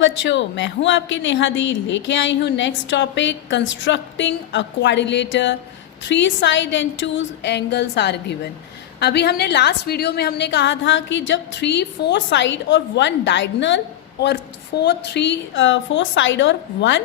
बच्चों, मैं हूं आपकी नेहा दी, लेके आई हूं next topic constructing a quadrilateral, 3 side and 2 angles are given. अभी हमने लास्ट वीडियो में हमने कहा था कि जब 3-4 साइड और 1 डायगोनल और 4 साइड और 1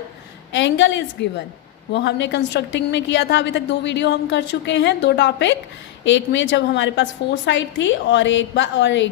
एंगल इज गिवन, वो हमने कंस्ट्रक्टिंग में किया था। अभी तक 2 वीडियो हम कर चुके हैं, 2 टॉपिक। एक में जब हमारे पास 4 साइड थी और एक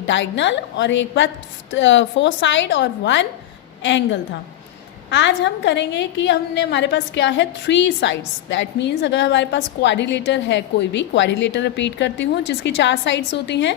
डायगोनल, और एक बार 4 साइड और 1 एंगल था। आज हम करेंगे कि हमारे पास क्या है, 3 साइड्स। दैट मीन्स अगर हमारे पास क्वाड्रिलेटर है, कोई भी क्वाड्रिलेटर, रिपीट करती हूँ, जिसकी 4 साइड्स होती हैं,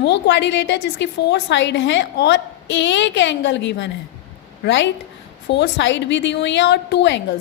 वो क्वाड्रिलेटर जिसकी 4 साइड हैं और एक एंगल गिवन है, राइट। 4 साइड भी दी हुई हैं और 2 एंगल,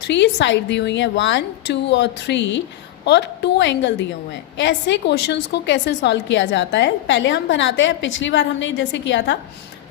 3 साइड दी हुई हैं, 1, 2 और 3, और 2 एंगल दिए हुए हैं। ऐसे क्वेश्चंस को कैसे सॉल्व किया जाता है, पहले हम बनाते हैं। पिछली बार हमने जैसे किया था,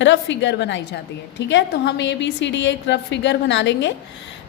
रफ फिगर बनाई जाती है, ठीक है। तो हम ABCD एक रफ फिगर बना लेंगे।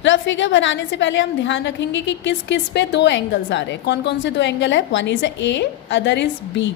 रफ फिगर बनाने से पहले हम ध्यान रखेंगे कि किस किस पे 2 एंगल्स आ रहे हैं। कौन कौन से 2 एंगल है, one is A, other is B।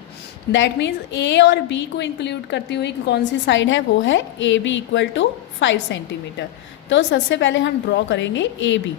That means A और B को इंक्लूड करती हुई कौन सी साइड है, वो है AB = 5 सेंटीमीटर। तो सबसे पहले हम ड्रॉ करेंगे AB,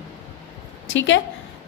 ठीक है।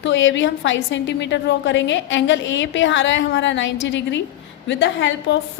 तो AB हम 5 सेंटीमीटर ड्रॉ करेंगे। एंगल A पे आ रहा है हमारा 90 degree. With the help of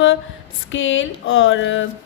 scale और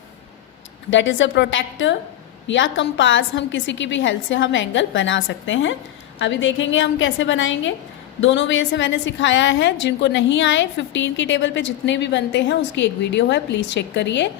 दैट इज़ अ प्रोटेक्टर या कंपास, हम किसी की भी हेल्प से हम एंगल बना सकते हैं। अभी देखेंगे हम कैसे बनाएंगे। दोनों वे से मैंने सिखाया है। जिनको नहीं आए, 15 की टेबल पे जितने भी बनते हैं उसकी एक वीडियो है, प्लीज़ चेक करिए।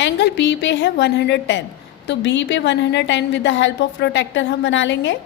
एंगल B पे है 110, तो B पे 110 with the help of protractor हम बना लेंगे,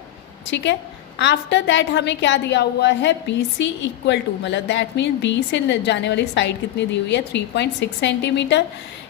ठीक है। आफ्टर दैट हमें क्या दिया हुआ है, BC = मतलब दैट मीन्स B से जाने वाली साइड कितनी दी हुई है, 3.6 सेंटीमीटर।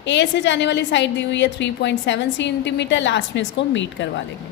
A से जाने वाली साइड दी हुई है 3.7 सेंटीमीटर। लास्ट में इसको मीट करवा लेंगे,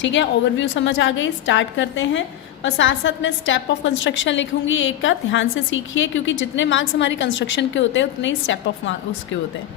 ठीक है। ओवरव्यू समझ आ गई। स्टार्ट करते हैं, और साथ साथ मैं स्टेप ऑफ कंस्ट्रक्शन लिखूंगी एक का, ध्यान से सीखिए, क्योंकि जितने मार्क्स हमारी कंस्ट्रक्शन के होते हैं उतने ही स्टेप ऑफ मार्क्स उसके होते हैं।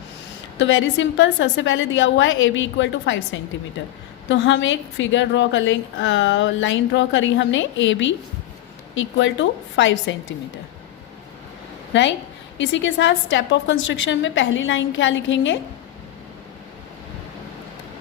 तो वेरी सिंपल, सबसे पहले दिया हुआ है AB = 5 सेंटीमीटर। तो हम एक फिगर ड्रॉ कर लेंगे, लाइन ड्रॉ करी हमने, AB = 5 सेंटीमीटर, राइट। इसी के साथ स्टेप ऑफ कंस्ट्रक्शन में पहली लाइन क्या लिखेंगे,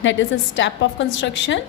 that is a step of construction,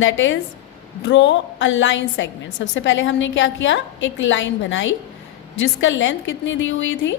that is draw a line segment. सबसे पहले हमने क्या किया, एक लाइन बनाई जिसका लेंथ कितनी दी हुई थी,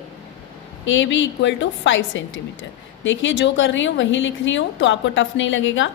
AB = 5 सेंटीमीटर। देखिए जो कर रही हूँ वही लिख रही हूँ, तो आपको टफ नहीं लगेगा।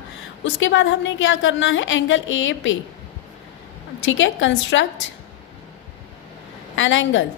उसके बाद हमने क्या करना है, एंगल A पे, ठीक है, कंस्ट्रक्ट एन एंगल।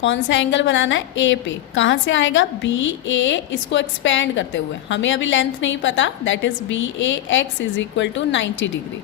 कौन सा एंगल बनाना है, A पे। कहाँ से आएगा, BA, इसको एक्सपेंड करते हुए, हमें अभी लेंथ नहीं पता, दैट इज BAX = 90 डिग्री,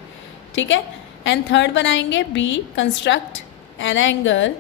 ठीक है। एंड थर्ड बनाएंगे B, construct an angle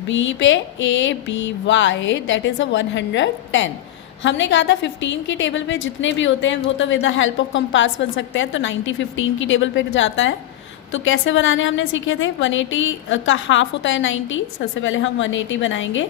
B पे ABY, दैट इज़ 110। हमने कहा था 15 की टेबल पे जितने भी होते हैं वो तो with the help of compass बन सकते हैं, तो 90 15 की टेबल पे जाता है। तो कैसे बनाने हमने सीखे थे, 180 का हाफ होता है 90। सबसे पहले हम 180 बनाएंगे।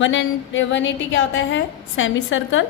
180 क्या होता है, सेमी सर्कल।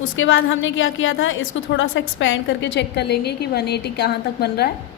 उसके बाद हमने क्या किया था, इसको थोड़ा सा एक्सपेंड करके चेक कर लेंगे कि 180 कहाँ तक बन रहा है।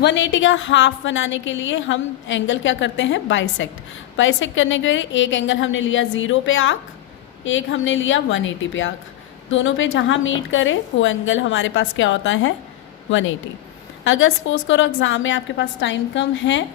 180 का हाफ बनाने के लिए हम एंगल क्या करते हैं, बाइसेक्ट। बाइसेक्ट करने के लिए एक एंगल हमने लिया 0 पे आर्क, एक हमने लिया 180 पे आर्क। दोनों पे जहाँ मीट करे वो एंगल हमारे पास क्या होता है, 180। अगर सपोज करो एग्ज़ाम में आपके पास टाइम कम है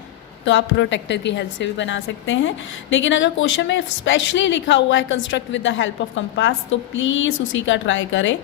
तो आप प्रोटेक्टर की हेल्प से भी बना सकते हैं, लेकिन अगर क्वेश्चन में स्पेशली लिखा हुआ है construct with the help of compass, तो प्लीज़ उसी का ट्राई करें।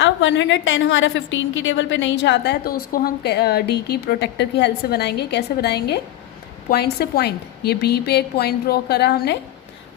अब 110 हमारा 15 की टेबल पे नहीं जाता है, तो उसको हम D की प्रोटेक्टर की हेल्प से बनाएंगे। कैसे बनाएंगे, पॉइंट से पॉइंट, ये B पे एक पॉइंट ड्रॉ करा हमने,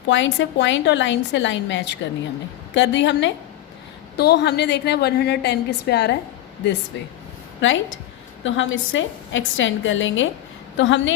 पॉइंट से पॉइंट और लाइन से लाइन मैच करनी हमने कर दी हमने। तो हमने देखना है 110 किस पे आ रहा है, दिस वे, राइट। तो हम इससे एक्सटेंड कर लेंगे। तो हमने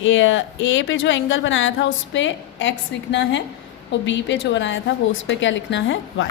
A पे जो एंगल बनाया था उस पर X लिखना है, और B पे जो बनाया था वो उस पर क्या लिखना है, Y।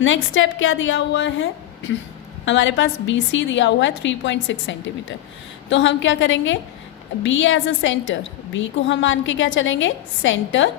नेक्स्ट स्टेप क्या दिया हुआ है हमारे पास, BC दिया हुआ है 3.6 सेंटीमीटर। तो हम क्या करेंगे, B as a centre, B को हम मान के क्या चलेंगे, सेंटर।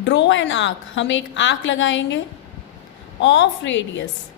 ड्रॉ एन आर्क, हम एक आर्क लगाएंगे ऑफ रेडियस,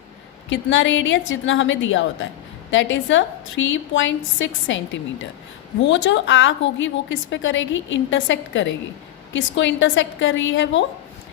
कितना रेडियस, जितना हमें दिया होता है, दैट इज़ 3.6 सेंटीमीटर। वो जो आर्क होगी वो किस पे करेगी, इंटरसेक्ट करेगी। किसको इंटरसेक्ट कर रही है वो,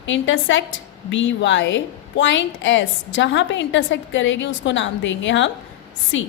intersect B Y, point S जहाँ पे इंटरसेक्ट करेगी उसको नाम देंगे हम सी।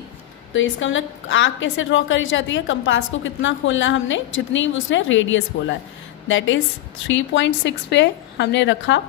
तो इसका मतलब आर्क कैसे ड्रॉ करी जाती है, कंपास को कितना खोलना है हमने, जितनी उसने रेडियस बोला है, दैट इज़ 3.6 पे हमने रखा,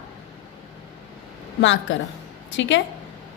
मार्क करा, ठीक है।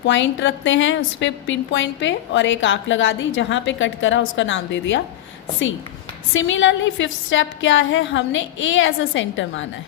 पॉइंट रखते हैं उस पर, पिन पॉइंट पे, और एक आर्क लगा दी, जहाँ पे कट करा उसका नाम दे दिया सी। सिमिलरली फिफ्थ स्टेप क्या है, हमने ए एज अ सेंटर माना है,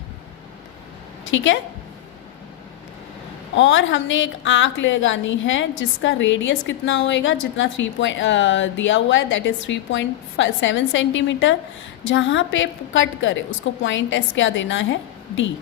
ठीक है, और हमने एक आर्क लगानी है जिसका रेडियस कितना होएगा, जितना 3 दिया हुआ है, दैट इज़ 3.7 सेंटीमीटर। जहाँ पे कट करे उसको पॉइंट एस क्या देना है, डी।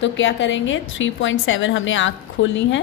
तो क्या करेंगे, 3.7 हमने आर्क खोलनी है,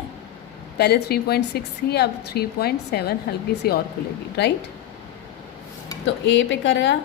पहले 3.6 थी, अब 3.7 हल्की सी और खुलेगी, राइट। तो ए पे करा,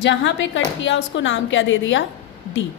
जहाँ पे कट किया उसको नाम क्या दे दिया, डी।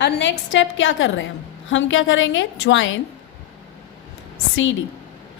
अब नेक्स्ट स्टेप क्या कर रहे हैं हम क्या करेंगे, ज्वाइन सी डी,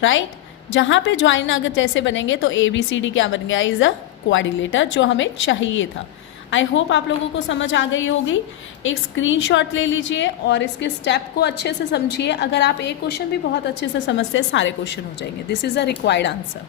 राइट। जहाँ पे ज्वाइन अगर जैसे बनेंगे तो ए बी सी डी क्या बन गया, इज़ अ क्वाड्रिलेटर, जो हमें चाहिए था। आई होप आप लोगों को समझ आ गई होगी। एक स्क्रीनशॉट ले लीजिए और इसके स्टेप को अच्छे से समझिए। अगर आप एक क्वेश्चन भी बहुत अच्छे से समझते हैं, सारे क्वेश्चन हो जाएंगे। This is a required answer.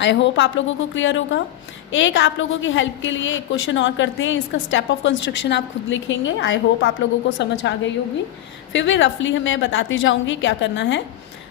I hope आप लोगों को क्लियर होगा। एक आप लोगों की हेल्प के लिए एक क्वेश्चन और करते हैं, इसका स्टेप ऑफ कंस्ट्रक्शन आप खुद लिखेंगे। आई होप आप लोगों को समझ आ गई होगी। फिर भी रफली मैं बताती जाऊंगी क्या करना है।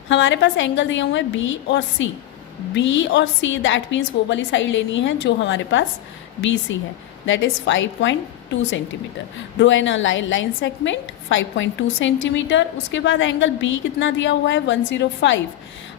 हमारे पास एंगल दिए हुए हैं बी और सी। बी और सी दैट मीन्स वो वाली साइड लेनी है जो हमारे पास बी सी है, that is 5.2 centimetre. Draw an line segment 5.2 centimetre. उसके बाद एंगल बी कितना दिया हुआ है, 105।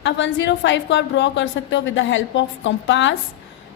अब 105 को आप ड्रॉ कर सकते हो with the help of compass,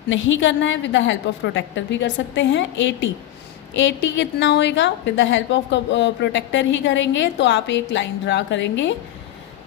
नहीं करना है with the help of protractor भी कर सकते हैं। 80 कितना होएगा, with the help of protractor ही करेंगे। तो आप एक लाइन ड्रा करेंगे,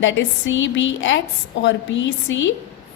that is C B X और B C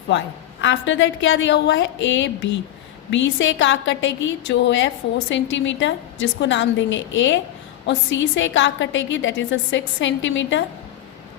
Y. After that क्या दिया हुआ है, ए बी। बी से एक आर्क कटेगी जो है 4 सेंटीमीटर, जिसको नाम देंगे ए, और सी से एक आर्क कटेगी दैट इज़ अ 6 सेंटीमीटर,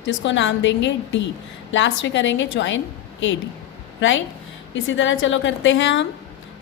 जिसको नाम देंगे डी। लास्ट में करेंगे ज्वाइन ए डी, राइट। इसी तरह चलो करते हैं हम।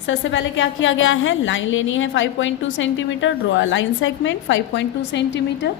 सबसे पहले क्या किया गया है, लाइन लेनी है 5.2 centimetre, draw line segment 5.2 centimetre.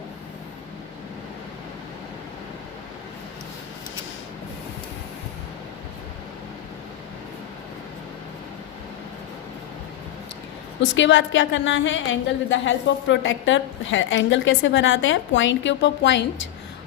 उसके बाद क्या करना है, angle with the help of protractor. Angle कैसे बनाते हैं, पॉइंट के ऊपर पॉइंट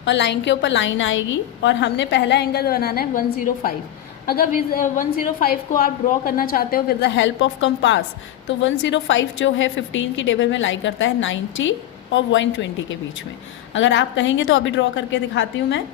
और लाइन के ऊपर लाइन आएगी, और हमने पहला एंगल बनाना है 105। अगर 105 को आप ड्रॉ करना चाहते हो with the help of compass, तो 105 जो है 15 की टेबल में लाई करता है 90 और 120 के बीच में। अगर आप कहेंगे तो अभी ड्रॉ करके दिखाती हूँ मैं।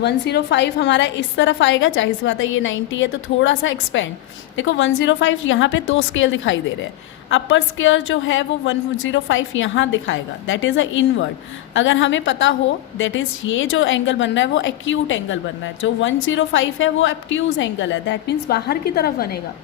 105 हमारा इस तरफ आएगा, जाहिर सी बात है ये 90 है तो थोड़ा सा एक्सपेंड। देखो 105 यहाँ पे 2 स्केल दिखाई दे रहे हैं। अपर स्केल जो है वो 105 यहाँ दिखाएगा, दैट इज़ अ इनवर्ड। अगर हमें पता हो दैट इज़ ये जो एंगल बन रहा है वो एक्यूट एंगल बन रहा है, जो 105 है वो एब्ट्यूज एंगल है, दैट मीन्स बाहर की तरफ बनेगा।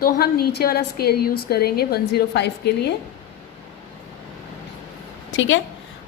तो हम नीचे वाला स्केल यूज़ करेंगे 105 के लिए, ठीक है।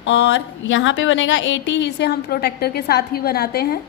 और यहाँ पे बनेगा 80, इसे हम प्रोटेक्टर के साथ ही बनाते हैं।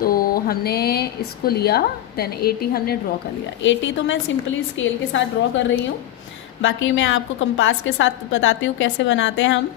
तो हमने इसको लिया, देन 80 हमने ड्रॉ कर लिया। 80 तो मैं सिंपली स्केल के साथ ड्रॉ कर रही हूँ, बाकी मैं आपको कंपास के साथ बताती हूँ कैसे बनाते हैं हम,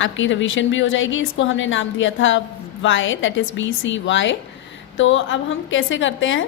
आपकी रिवीजन भी हो जाएगी। इसको हमने नाम दिया था y, that is B C Y. तो अब हम कैसे करते हैं,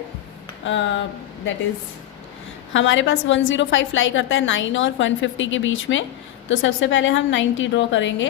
दैट इज़ हमारे पास 105 लाई करता है 9 और 150 के बीच में। तो सबसे पहले हम 90 ड्रॉ करेंगे।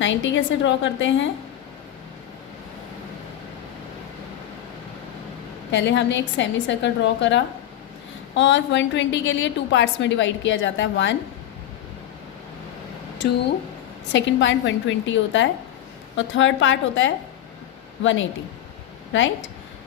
90 कैसे ड्रॉ करते हैं, पहले हमने एक सेमी सर्कल ड्रॉ करा, और 120 के लिए 2 पार्ट्स में डिवाइड किया जाता है, 1 2, सेकेंड पार्ट 120 होता है, और थर्ड पार्ट होता है 180, राइट।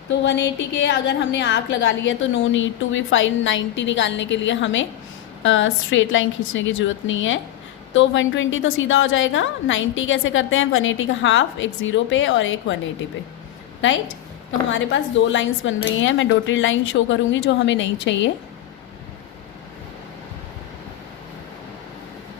तो 180 के अगर हमने आर्क लगा लिया तो no need to be fine 90 निकालने के लिए हमें स्ट्रेट लाइन खींचने की ज़रूरत नहीं है। तो 120 तो सीधा हो जाएगा। 90 कैसे करते हैं, 180 का हाफ, एक 0 पे और एक 180 पे, राइट। तो हमारे पास 2 लाइंस बन रही हैं। मैं डॉटेड लाइन शो करूँगी जो हमें नहीं चाहिए,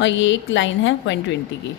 और ये एक लाइन है 120 की,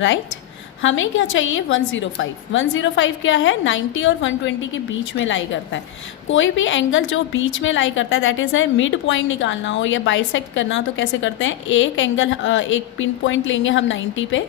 राइट। हमें क्या चाहिए 105। 105 क्या है, 90 और 120 के बीच में लाई करता है। कोई भी एंगल जो बीच में लाई करता है, दैट इज़ है मिड पॉइंट निकालना हो या बाइसेक्ट करना हो तो कैसे करते हैं, एक एंगल एक पिन पॉइंट लेंगे हम 90 पे,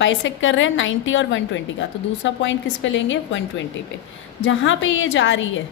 बाइसेक्ट कर रहे हैं 90 और 120 का, तो दूसरा पॉइंट किस पे लेंगे 120 पे। जहाँ पे ये जा रही है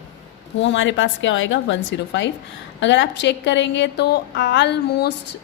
वो हमारे पास क्या होएगा 105। अगर आप चेक करेंगे तो ऑलमोस्ट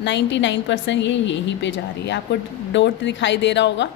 99% ये यहीं पे जा रही है, आपको डॉट दिखाई दे रहा होगा,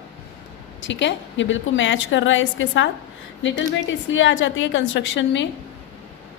ठीक है, ये बिल्कुल मैच कर रहा है इसके साथ। लिटिल बिट इसलिए आ जाती है कंस्ट्रक्शन में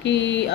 कि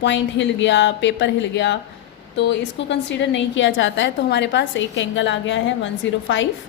पॉइंट हिल गया, पेपर हिल गया, तो इसको कंसीडर नहीं किया जाता है। तो हमारे पास एक एंगल आ गया है 105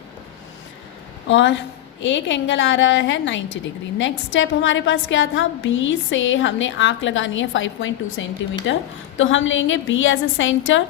और एक एंगल आ रहा है 90 डिग्री। नेक्स्ट स्टेप हमारे पास क्या था, बी से हमने आर्क लगानी है 5.2 सेंटीमीटर, तो हम लेंगे B as a centre,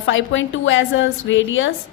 5.2 as a radius,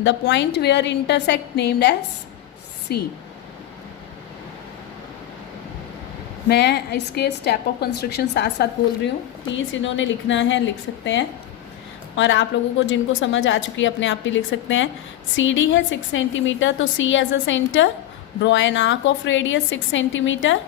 the point where intersect named as C. मैं इसके स्टेप ऑफ कंस्ट्रक्शन साथ साथ बोल रही हूँ, प्लीज़ इन्होंने लिखना है लिख सकते हैं, और आप लोगों को जिनको समझ आ चुकी है अपने आप भी लिख सकते हैं। सी डी है 6 सेंटीमीटर, तो C as a centre, draw an arc of radius 6 centimetre,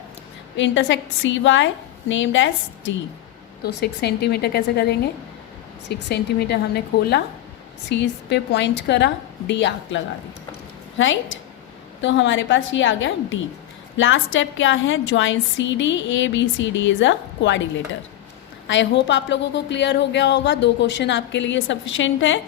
intersect C Y named as D. तो 6 सेंटीमीटर कैसे करेंगे, 6 सेंटीमीटर हमने खोला, सी पे पॉइंट करा, डी आर्क लगा दी, राइट। तो हमारे पास ये आ गया डी। लास्ट स्टेप क्या है, join C D, A B C D is a quadrilateral. I hope आप लोगों को क्लियर हो गया होगा, 2 क्वेश्चन आपके लिए सफिशिएंट है।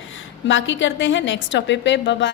बाकी करते हैं नेक्स्ट टॉपिक पे। Bye bye.